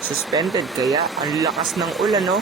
Suspended kaya? Ang lakas ng ulan, no?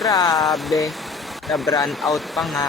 Grabe. Na-brand out pa nga.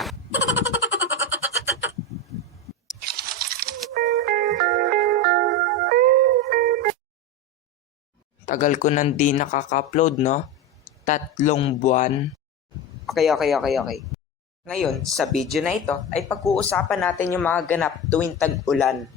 Tagal ko nang di nakaka-upload, no? 3 buwan. Okay. Ngayon, sa video na ito, ay pag-uusapan natin yung mga ganap tuwing tag-ulan.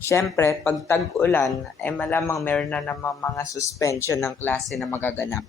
Siyempre, pag tag-ulan, ay malamang meron na namang mga suspension ng klase na magaganap.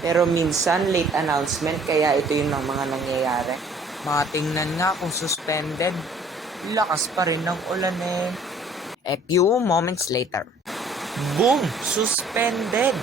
Pero minsan, late announcement, kaya ito yung mga nangyayari. Mga tingnan nga kung suspended. Lakas pa rin ng ulan eh. A few moments later. Boom! Suspended!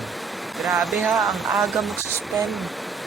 Grabe ha, ang aga mag-suspend.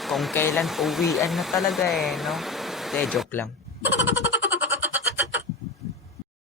Kung kailan uwian na talaga eh, no? Joke lang.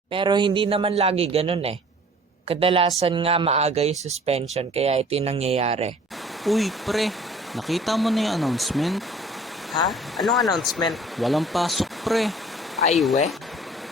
Pero hindi naman lagi ganun eh. Kadalasan nga maaga yung suspension kaya ito yung nangyayari. Uy, pre, nakita mo na yung announcement? Ha? Anong announcement? Walang pasok, pre. Ay we?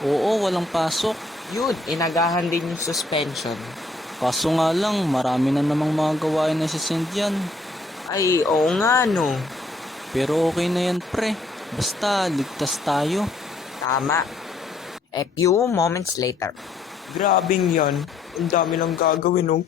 Oo, walang pasok. Yun, inagahan din yung suspension. Kaso nga lang, marami na namang mga gawain na sisend yan. Ay, oo nga no. Pero okay na yan, pre. Basta, ligtas tayo. Tama. A few moments later. Grabing yan. Ang dami lang gagawin, no?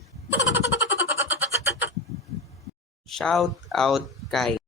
Shout out kay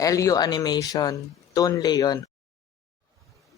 LU Animation, Toon Leon,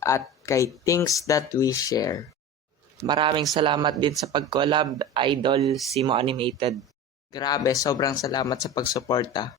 at kay Things That We Share. Maraming salamat din sa pag-collab, Idol Simo Animated. Grabe, sobrang salamat sa pagsuporta.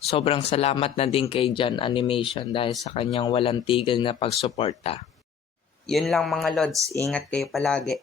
Sobrang salamat na din kay Jan Animation dahil sa kanyang walang tigil na pagsuporta. Yun lang mga lods, ingat kayo palagi.